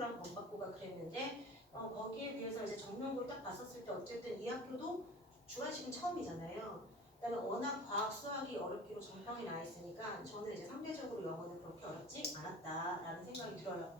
정명고랑 범박고가 그랬는데 거기에 비해서 이제 정명고를 딱 봤었을 때 어쨌든 이 학교도 주관식은 처음이잖아요. 그다음에 워낙 과학 수학이 어렵기로 정평이 나 있으니까 저는 이제 상대적으로 영어는 그렇게 어렵지 않았다라는 생각이 들어요.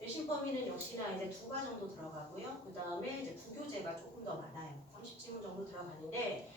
내신 범위는 역시나 이제 2가 정도 들어가고요. 그 다음에 이제 부교재가 조금 더 많아요. 30지문 정도 들어가는데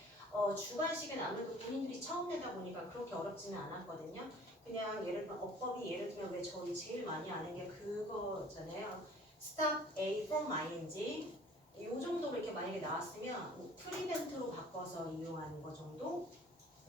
주관식은 아무래도 본인들이 처음 내다 보니까 그렇게 어렵지는 않았거든요. 그냥 예를 들면 어법이 예를 들면 왜 저희 제일 많이 아는 게 그거잖아요. stop A from ing 이 정도로 이렇게 만약에 나왔으면 프리벤트로 바꿔서 이용하는 거 정도.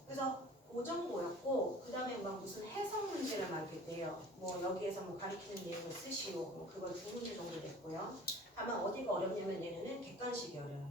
그래서 그 정도였고 그 다음에 막 무슨 해석 문제를 막 이렇게 내요. 뭐 여기에서 뭐 가리키는 내용을 쓰시오. 뭐 그걸 2문제 정도 냈고요. 다만 어디가 어렵냐면 얘네는 객관식이 어려워요.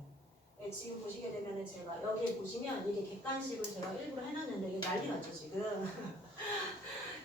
예, 지금 보시게 되면은 제가 여기에 보시면 이게 객관식을 제가 일부러 해놨는데 이게 난리 났죠 지금.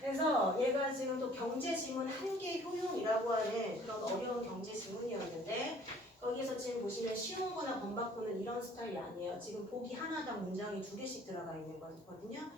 그래서 얘가 지금 또 경제 지문 한계 효용이라고 하는 그런 어려운 경제 지문이었는데 거기에서 지금 보시면 쉬운 거나 범박고는 이런 스타일이 아니에요. 지금 보기 하나당 문장이 2개씩 들어가 있는 거거든요.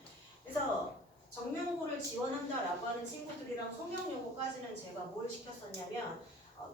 그래서 정명고를 지원한다라고 하는 친구들이랑 소명여고까지는 제가 뭘 시켰었냐면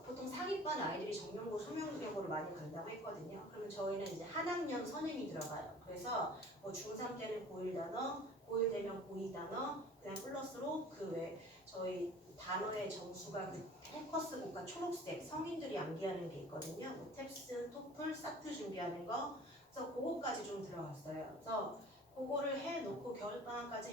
보통 상위반 아이들이 정명고, 소명여고를 많이 간다고 했거든요. 그러면 저희는 이제 한 학년 선행이 들어가요. 그래서 뭐 중3 때는 고1 단어, 고1 되면 고2 단어, 그냥 플러스로 그 외 저희 단어의 점수가 그 포커스 국가 초록색 성인들이 암기하는 게 있거든요. 뭐 탭스, 토플, 사트 준비하는 거. 그래서 그거까지 좀 들어갔어요. 그래서 그거를 해놓고 겨울방학까지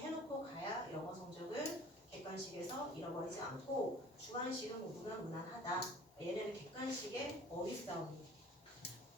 해놓고 가야 영어 성적을 객관식에서 잃어버리지 않고 주관식은 뭐 무난무난하다. 얘네는 객관식의 머리 싸움이에요.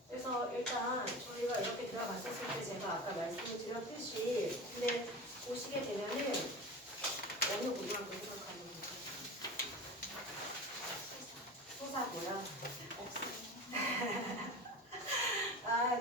그래서 일단 저희가 이렇게 들어갔었을 때 제가 아까 말씀을 드렸듯이 근데 보시게 되면은 어느 고등학교 생각하는 거죠? 소사고요?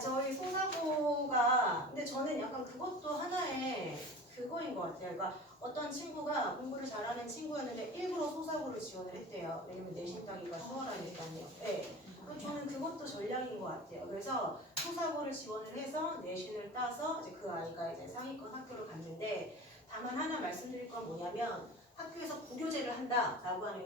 저희 소사고가 근데 저는 약간 그것도 하나의 그거인 것 같아요. 그러니까 어떤 친구가 공부를 잘하는 친구였는데 일부러 소사고를 지원을 했대요. 왜냐면 내신 따기가 수월하니까요. 네. 저는 그것도 전략인 것 같아요. 그래서 소사고를 지원을 해서 내신을 따서 이제 그 아이가 이제 상위권 학교를 갔는데 다만 하나 말씀드릴 건 뭐냐면 학교에서 부교재를 한다라고 하는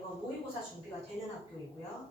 건 모의고사 준비가 되는 학교이고요.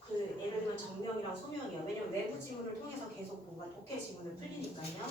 그 예를 들면 정명이랑 소명이요. 왜냐면 외부 지문을 통해서 계속 뭔가 독해 지문을 풀리니까요.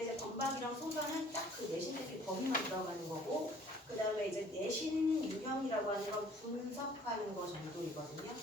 이제 범박이랑 소사는 딱 그 내신 대비 범위만 들어가는 거고 그 다음에 이제 내신 유형이라고 하는 건 분석하는 거 정도이거든요. 그러니까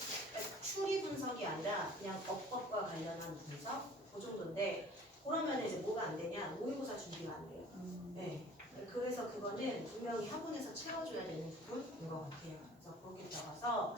추리 분석이 아니라 그냥 어법과 관련한 분석 그 정도인데 그러면 이제 뭐가 안 되냐 모의고사 준비가 안 돼요. 네. 그래서 그거는 분명히 학원에서 채워줘야 되는 부분인 것 같아요. 그래서 그렇게 들어가서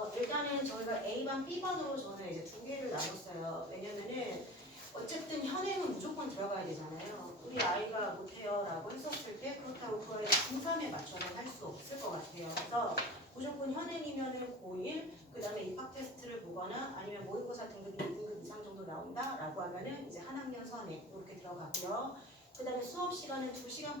일단은 저희가 A반, B반으로 저는 이제 2개를 나눴어요. 왜냐면은 어쨌든 현행은 무조건 들어가야 되잖아요. 우리 아이가 못해요 라고 했었을 때 그렇다고 그 아이가 중3에 맞춰서 할 수 없을 것 같아요. 그래서 무조건 현행이면은 고1, 그 다음에 입학 테스트를 보거나 아니면 모의고사 등급이 2등급 이상 정도 나온다 라고 하면은 이제 한 학년 선행 이렇게 들어가고요. 그 다음에 수업 시간은 2시간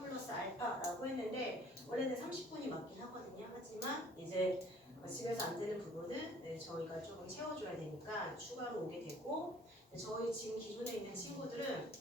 플러스 알파라고 했는데 원래는 30분이 맞긴 하거든요. 하지만 이제 집에서 안 되는 부분은 저희가 조금 채워줘야 되니까 추가로 오게 되고 저희 지금 기존에 있는 친구들은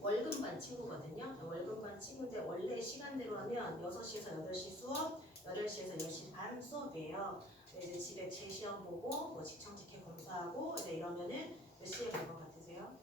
월급반 친구거든요. 월급반 친구인데 원래 시간대로 하면 6시에서 8시 수업, 8시에서 10시 반 수업이에요. 이제 집에 재시험 보고 뭐 직청 직회 검사하고 이제 이러면은 몇 시에 갈 것 같으세요?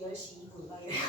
10시 2분 막 이래요.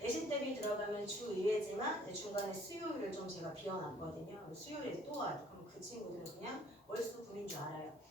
내신 대비 들어가면 주 2회지만 중간에 수요일을 좀 제가 비워놨거든요. 수요일에 또 와요. 그럼 그 친구들은 그냥 월수금인 줄 알아요.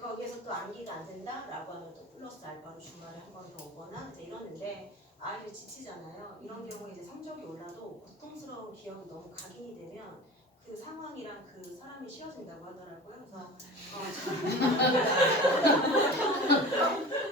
거기에서 또 암기가 안 된다라고 하면 또 플러스 알바로 주말에 한 번 더 오거나 이제 이러는데 아이들이 지치잖아요. 이런 경우에 이제 성적이 올라도 고통스러운 기억이 너무 각인이 되면 그 상황이랑 그 사람이 싫어진다고 하더라고요. 그래서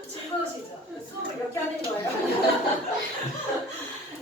즐거우시죠? 수업을 이렇게 하는 거예요.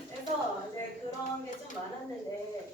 그래서 이제 그런 게 좀 많았는데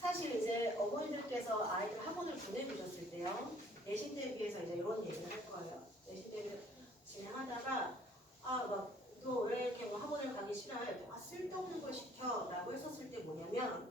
사실 이제 어머니들께서 아이들 학원을 보내주셨을 때요. 내신 대비해서 이제 이런 얘기를 할 거예요. 내신 대비를 진행하다가 막 너 왜 이렇게 뭐 학원을 가기 싫어해? 쓸데없는 걸 시켜 라고 했었을 때 뭐냐면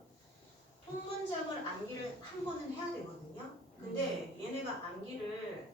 통문장을 암기를 한 번은 해야 되거든요. 근데 얘네가 암기를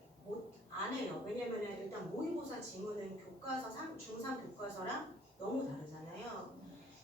안 해요. 왜냐면은 일단 모의고사 지문은 교과서 중3 교과서랑 너무 다르잖아요.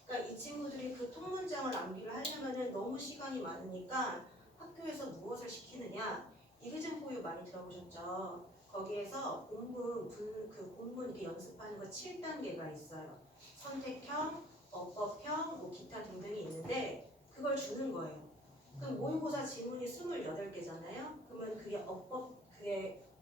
그러니까 이 친구들이 그 통문장을 암기를 하려면은 너무 시간이 많으니까 학교에서 무엇을 시키느냐? 이그젠포유 많이 들어보셨죠? 거기에서 본문 이렇게 연습하는 거 7단계가 있어요. 선택형, 어법형, 뭐 기타 등등이 있는데 그걸 주는 거예요. 그럼 모의고사 지문이 28개잖아요. 그러면 그게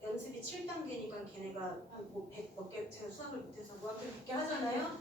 연습이 7단계니까 걔네가 한뭐 100 몇 개, 제가 수학을 못해서 뭐 학교 100개 하잖아요.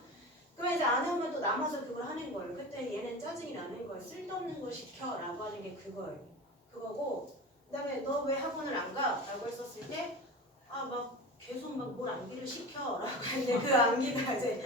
그럼 이제 안 하면 또 남아서 그걸 하는 거예요. 그때 얘는 짜증이 나는 거예요. 쓸데없는 걸 시켜라고 하는 게 그거예요. 그거고 그다음에 너 왜 학원을 안 가? 라고 했었을 때 막 계속 막 뭘 암기를 시켜라고 했는데 그 암기가 이제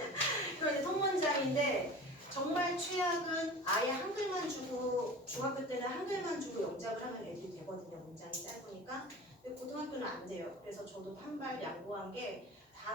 그런 이제 통문장인데 정말 최악은 아예 한글만 주고 중학교 때는 한글만 주고 영작을 하면 애들이 되거든요. 문장이 짧으니까. 근데 고등학교는 안 돼요. 그래서 저도 한발 양보한 게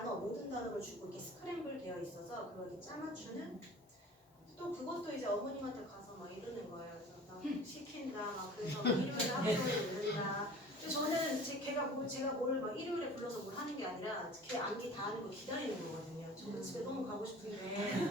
모든 단어를 주고 이렇게 스크램블 되어 있어서 그걸 이렇게 짜맞추는 또 그것도 이제 어머님한테 가서 막 이러는 거예요. 그래서 막 시킨다. 막 그래서 일요일에 학교에 오는다. 저는 제가 뭘 막 일요일에 불러서 뭘 하는 게 아니라 걔 암기 다 하는 거 기다리는 거거든요. 저도 집에 너무 가고 싶은데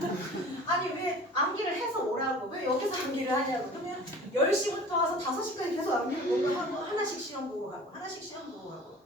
아니 왜 암기를 해서 오라고 왜 여기서 암기를 하냐고. 그러면 10시부터 와서 5시까지 계속 암기를 뭔가 하고 하나씩 시험 보고 가고 하나씩 시험 보고 가고.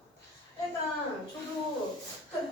그러니까 저도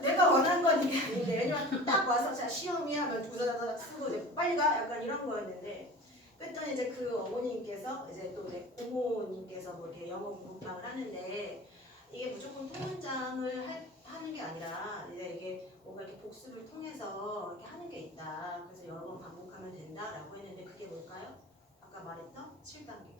내가 원한 건 이게 아닌데 왜냐면 딱 와서 자 시험이야 하면 구자자자 쓰고 이제 빨리 가 약간 이런 거였는데 그랬더니 이제 그 어머님께서 이제 또 고모님께서 뭐 이렇게 영어 공부방을 하는데 이게 무조건 통문장을 하는 게 아니라 이제 이게 뭔가 이렇게 복습을 통해서 이렇게 하는 게 있다. 그래서 여러 번 반복하면 된다라고 했는데 그게 뭘까요? 아까 말했던 7단계.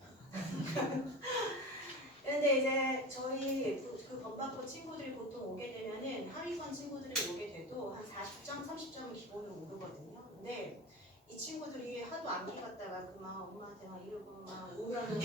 근데 이제 저희 그 범받고 친구들이 보통 오게 되면은 하위권 친구들이 오게 돼도 한 40점, 30점은 기본으로 오르거든요. 근데 이 친구들이 하도 암기 갔다가 막 엄마한테 막 이러고 막 우울하면서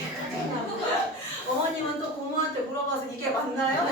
어머님은 또 고모한테 물어봐서 이게 맞나요?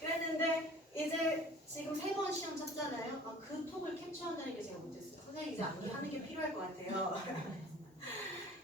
그랬는데 이제 지금 3번 시험 쳤잖아요. 그 톡을 캡처한다는 게 제가 못했어요. 선생님 이제 암기하는 게 필요할 것 같아요.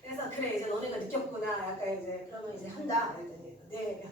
그래서 그래 이제 너네가 느꼈구나. 약간 이제 그러면 이제 한다. 네.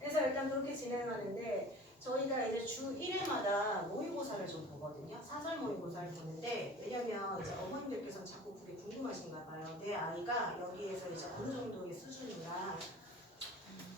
그래서 일단 그렇게 진행하는데 저희가 이제 주 1회마다 모의고사를 좀 보거든요. 사설 모의고사를 보는데 왜냐면 이제 어머님들께서 자꾸 그게 궁금하신가 봐요. 내 아이가 여기에서 이제 어느 정도의 수준인가.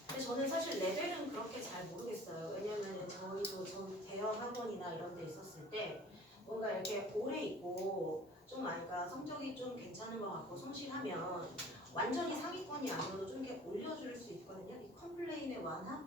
근데 저는 사실 레벨은 그렇게 잘 모르겠어요. 왜냐면 저희도 대형 학원이나 이런 데 있었을 때 뭔가 이렇게 오래 있고 좀 아이가 성적이 좀 괜찮은 것 같고 성실하면 완전히 상위권이 아니어도 좀 이렇게 올려줄 수 있거든요. 이 컴플레인의 완화?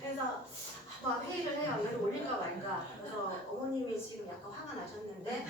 그래서 막 회의를 해요. 얘를 올릴까 말까. 그래서 어머님이 지금 약간 화가 나셨는데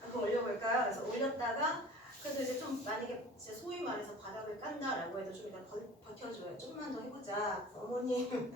그거 올려볼까요? 그래서 올렸다가 그래도 이제 좀 만약에 진짜 소위 말해서 바닥을 깐다라고 해도 좀 일단 버텨줘요. 좀만 더 해보자. 어머님.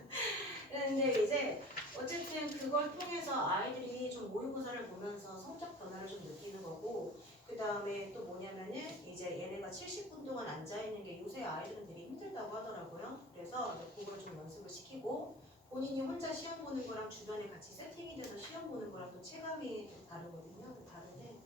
그런데 이제 어쨌든 그걸 통해서 아이들이 좀 모의고사를 보면서 성적 변화를 좀 느끼는 거고 그 다음에 또 뭐냐면은 이제 얘네가 70분 동안 앉아있는 게 요새 아이들은 되게 힘들다고 하더라고요. 그래서 그걸 좀 연습을 시키고 본인이 혼자 시험 보는 거랑 주변에 같이 세팅이 돼서 시험 보는 거랑 또 체감이 좀 다르거든요. 다른데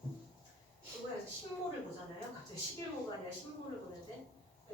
그거에서 신모를 보잖아요. 갑자기 11모가 아니라 신모를 보는데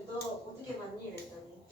너 어떻게 봤니? 이랬더니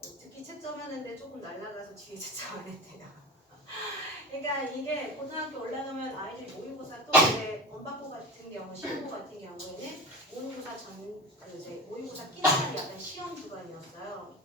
듣기 채점하는데 조금 날아가서 뒤에 채점 안 했대요. 그러니까 이게 고등학교 올라가면 아이들이 모의고사 또 이제 범받고 같은 경우, 신고 같은 경우에는 모의고사 끼는 날이 약간 시험 주간이었어요.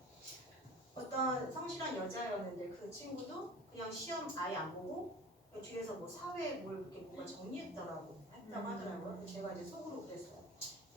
어떤 성실한 여자였는데 그 친구도 그냥 시험 아예 안 보고 뒤에서 뭐 사회 뭘 이렇게 뭐가 정리했다고 하더라고요. 제가 이제 속으로 그랬어요.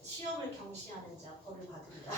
시험을 경시하는 자 벌을 받으리라.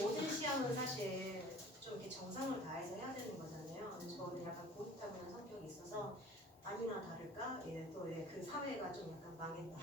모든 시험은 사실 좀 이렇게 정성을 다해서 해야 되는 거잖아요. 저는 약간 고리타분한 성격이 있어서 아니나 다를까 또 그 사회가 좀 약간 망했다.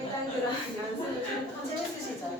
일단 그런 연습을 좀 재밌으시죠?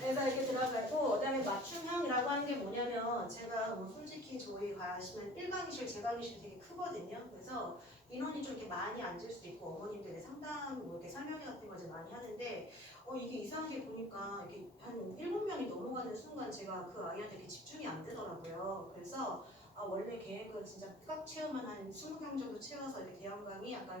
그래서 이렇게 들어가고 그다음에 맞춤형이라고 하는 게 뭐냐면 제가 뭐 솔직히 저희 가시면 1강의실, 재강의실 되게 크거든요. 그래서 인원이 좀 이렇게 많이 앉을 수도 있고 어머님들의 상담 뭐 이렇게 설명회 같은 거 좀 많이 하는데 이게 이상하게 보니까 이렇게 한 7명이 넘어가는 순간 제가 그 아이한테 이렇게 집중이 안 되더라고요. 그래서 원래 계획은 진짜 꽉 채우면 한 20명 정도 채워서 이렇게 대형 강의 약간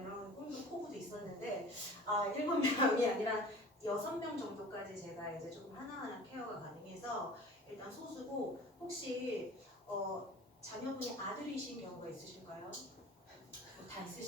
이런 꿈도 포부도 있었는데 7명이 아니라 6명 정도까지 제가 이제 조금 하나하나 케어가 가능해서 일단 소수고 혹시 자녀분이 아들이신 경우가 있으실까요? 다 있으실까요?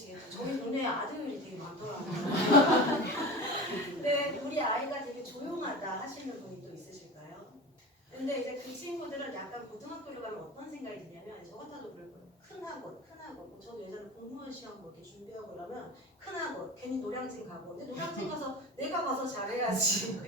근데 이제 그 친구들은 약간 고등학교를 가면 어떤 생각이 드냐면 저 같아도 그럴 거예요. 큰 학원. 뭐 저도 예전에 공무원 시험 뭐 이렇게 준비하고 그러면 큰 학원 괜히 노량진 가고 근데 노량진 가서 내가 가서 잘해야지.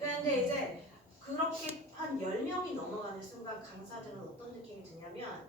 그런데 이제 그렇게 한 10명이 넘어가는 순간 강사들은 어떤 느낌이 드냐면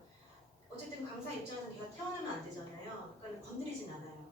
어쨌든 강사 입장에서 걔가 태어나면 안 되잖아요. 그러니까 건드리진 않아요.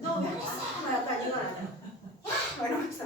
너 왜 했어? 막 약간 이건 아니야. 야! 막 이러면서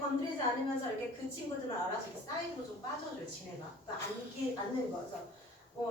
건드리지 않으면서 이렇게 그 친구들은 알아서 이렇게 사이드로 좀 빠져줘요. 지네가. 그러니까 앉는 거. 그래서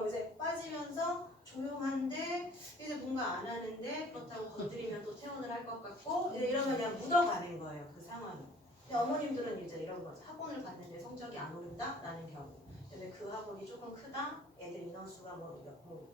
이제 빠지면서 조용한데 이제 뭔가 안 하는데 그렇다고 건드리면 또 퇴원을 할 것 같고 이러면 그냥 묻어가는 거예요. 그 상황이. 근데 어머님들은 이제 이런 거죠. 학원을 갔는데 성적이 안 오른다라는 경우. 근데 그 학원이 조금 크다. 애들 인원수가 뭐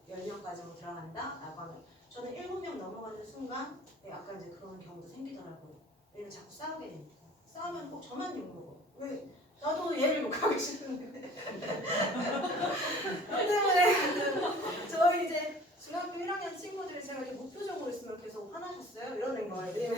10명까지 뭐 들어간다라고 하면 저는 7명 넘어가는 순간 약간 이제 그런 경우도 생기더라고요. 왜냐면 자꾸 싸우게 되니까. 싸우면 꼭 저만 욕먹어. 왜? 나도 얘를 욕하고 싶은데. 때문에 저희 이제 중학교 1학년 친구들이 제가 이렇게 무표정으로 있으면 계속 화나셨어요? 이러는 거예요.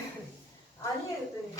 아니에요. 했더니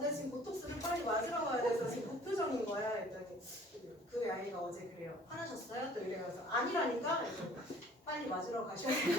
나 지금 보톡스를 빨리 맞으러 가야 돼서 지금 무표정인 거야. 했더니 그 아이가 어제 그래요. 화나셨어요? 또 이래서 아니라니까? 그래서 빨리 맞으러 가셔야 돼요.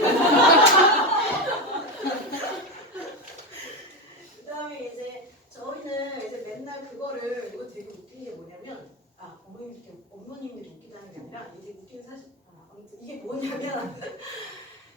그 다음에 이제 저희는 이제 맨날 그거를 이거 되게 웃긴 게 뭐냐면 어머님들이 웃기다는 게 아니라 이제 웃기는 사실 아무튼 이게 뭐냐면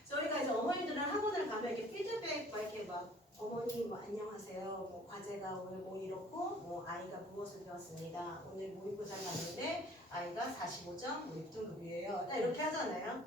저희가 이제 어머님들은 학원을 가면 이렇게 피드백 막 이렇게 막 어머님 뭐 안녕하세요. 뭐 과제가 오늘 뭐 이렇고 뭐 아이가 무엇을 배웠습니다. 오늘 모의고사를 봤는데 아이가 45점 뭐 6등급이에요. 딱 이렇게 하잖아요.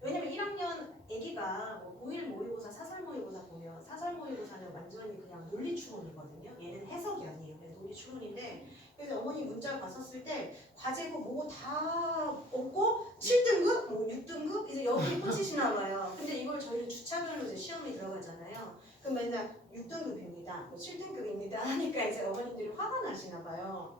왜냐면 1학년 애기가 뭐 고1 모의고사, 사설 모의고사 보면 사설 모의고사는 완전히 그냥 논리 추론이거든요. 얘는 해석이 아니에요. 논리 추론인데 그래서 어머니 문자를 봤었을 때 과제고 뭐고 다 없고 7등급, 뭐 6등급 이제 여기 꽂히시나 봐요. 근데 이걸 저희는 주차별로 이제 시험이 들어가잖아요. 그럼 맨날 6등급입니다, 뭐 7등급입니다 하니까 이제 어머님들이 화가 나시나 봐요.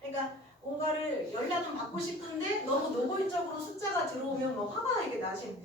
그러니까 뭔가를 연락은 받고 싶은데 너무 노골적으로 숫자가 들어오면 뭐 화가 나게 나신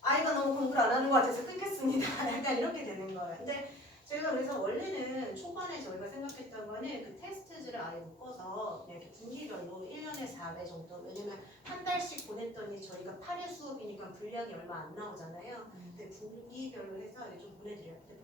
아이가 너무 공부를 안 하는 것 같아서 끊겠습니다. 약간 이렇게 되는 거예요. 근데 저희가 그래서 원래는 초반에 저희가 생각했던 거는 그 테스트지를 아예 묶어서 그냥 이렇게 분기별로 1년에 4회 정도 왜냐면 한 달씩 보냈더니 저희가 8회 수업이니까 분량이 얼마 안 나오잖아요. 근데 분기별로 해서 좀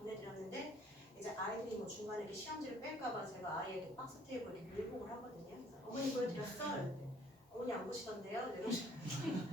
보내드렸는데 이제 아이들이 뭐 중간에 이렇게 시험지를 뺄까봐 제가 아예 박스 테이블 이렇게 밀봉을 하거든요. 그래서 어머니 보여드렸어? 이랬는데 어머니 안 보시던데요? 이러시면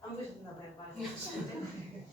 안 보셨나봐요. 많이 보시는데.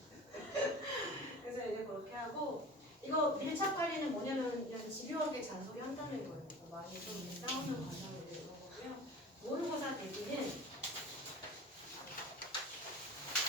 그래서 이제 그렇게 하고 이거 밀착 관리는 뭐냐면 그냥 집요하게 잔소리 한다는 거예요. 많이 좀 싸우는 과정이 되는 거고요. 모의고사 대비는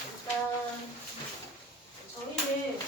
일단 저희는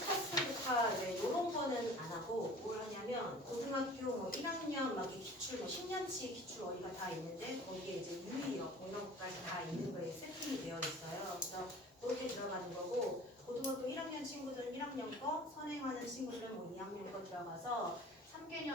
핵학습과 이런 거는 안 하고 뭘 하냐면 고등학교 뭐 1학년 막 기출 뭐 10년치 기출 어디가 다 있는데 거기에 이제 유의력 뭐 이런 것까지 다 있는 거에 세팅이 되어 있어요. 그래서 그렇게 들어가는 거고 고등학교 1학년 친구들은 1학년 거, 선행하는 친구들은 뭐 2학년 거 들어가서 3개년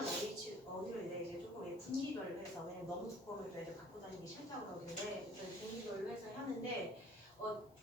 어디를 이제 조금 분기별로 해서 왜냐면 너무 두꺼우면 또 애들 갖고 다니기 싫다고 그러길래 분기별로 해서 하는데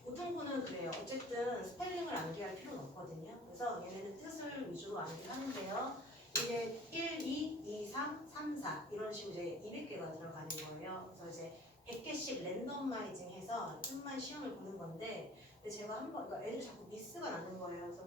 고등부는 그래요. 어쨌든 스펠링을 암기할 필요는 없거든요. 그래서 얘네는 뜻을 위주로 암기하는데요. 이제 1, 2, 2, 3, 3, 4 이런 식으로 이제 200개가 들어가는 거예요. 그래서 이제 100개씩 랜덤마이징 해서 뜻만 시험을 보는 건데 근데 제가 한번 그러니까 애들이 자꾸 미스가 나는 거예요. 그래서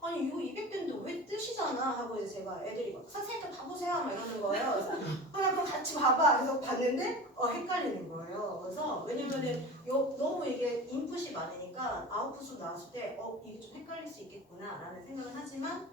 아니 이거 200개인데 왜 뜻이잖아 하고 이제 제가 애들이 막 선생님 봐보세요 막 이러는 거예요. 그래서 그럼 같이 봐봐. 그래서 봤는데 헷갈리는 거예요. 그래서 왜냐면은 너무 이게 인풋이 많으니까 아웃풋으로 나왔을 때 이게 좀 헷갈릴 수 있겠구나 라는 생각은 하지만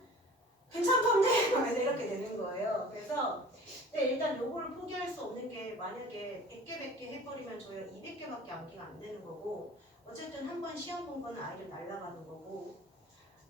괜찮던데 막 이렇게 되는 거예요. 그래서 일단 요거를 포기할 수 없는 게 만약에 100개 해버리면 저희가 200개밖에 암기가 안 되는 거고 어쨌든 한 번 시험 본 거는 아이를 날라가는 거고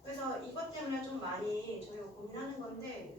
그래서 이것 때문에 좀 많이 저희가 고민하는 건데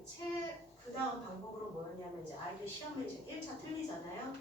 그 다음 방법으로 뭐였냐면 이제 아이들 시험을 이제 1차 틀리잖아요.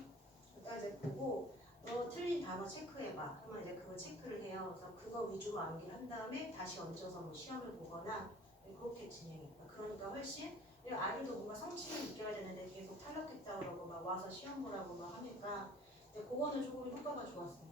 그러니까 이제 보고 너 틀린 단어 체크해봐. 그러면 이제 그걸 체크를 해요. 그래서 그거 위주로 암기를 한 다음에 다시 얹어서 뭐 시험을 보거나 그렇게 진행해요. 그러니까 훨씬 아이들도 뭔가 성취를 느껴야 되는데 계속 탈락했다 그러고 막 와서 시험 보라고 막 하니까 그거는 조금 효과가 좋았어요.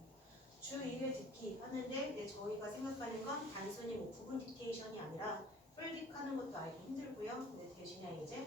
주 2회 듣기 하는데 저희가 생각하는 건 단순히 뭐 부분 딕테이션이 아니라 풀딕하는 것도 아이들 힘들고요. 근데 대신에 이제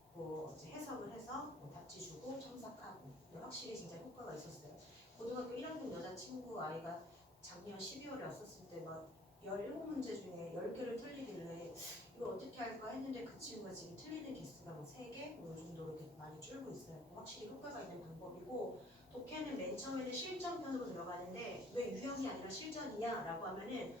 그 이제 해석을 해서 뭐 답지 주고 첨삭하고 확실히 진짜 효과가 있었어요. 고등학교 1학년 여자친구 아이가 작년 12월에 왔었을 때 막 17문제 중에 10개를 틀리길래 이거 어떻게 할까 했는데 그 친구가 지금 틀리는 개수가 뭐 3개? 뭐 정도로 이렇게 많이 줄고 있어요. 확실히 효과가 있는 방법이고 독해는 맨 처음에는 실전편으로 들어가는데 왜 유형이 아니라 실전이야? 라고 하면은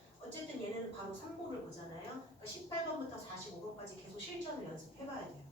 어쨌든 얘는 바로 3보를 보잖아요. 그러니까 18번부터 45번까지 계속 실전을 연습해봐야 돼요.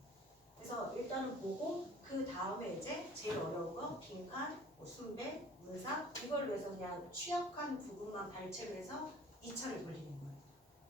그래서 일단은 보고 그 다음에 이제 제일 어려운 거 빈칸, 뭐 순배, 문사 이걸 위해서 그냥 취약한 부분만 발췌를 해서 2차를 돌리는 거예요.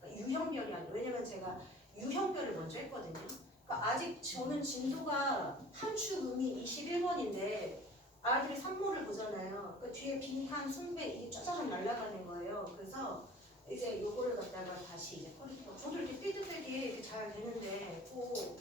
그러니까 유형별이 아니에요. 왜냐면 제가 유형별을 먼저 했거든요. 그러니까 아직 저는 진도가 한축음이 21번인데 아이들이 3모를 보잖아요. 그러니까 뒤에 빈칸, 순배 이게 쫙쫙 날아가는 거예요. 그래서 이제 요거를 갖다가 다시 이제 커리큘럼 저도 이렇게 피드백이 이렇게 잘 되는데 꼭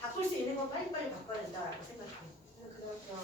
바꿀 수 있는 건 빨리빨리 바꿔야 된다라고 생각해요. 그래서 그럴 겸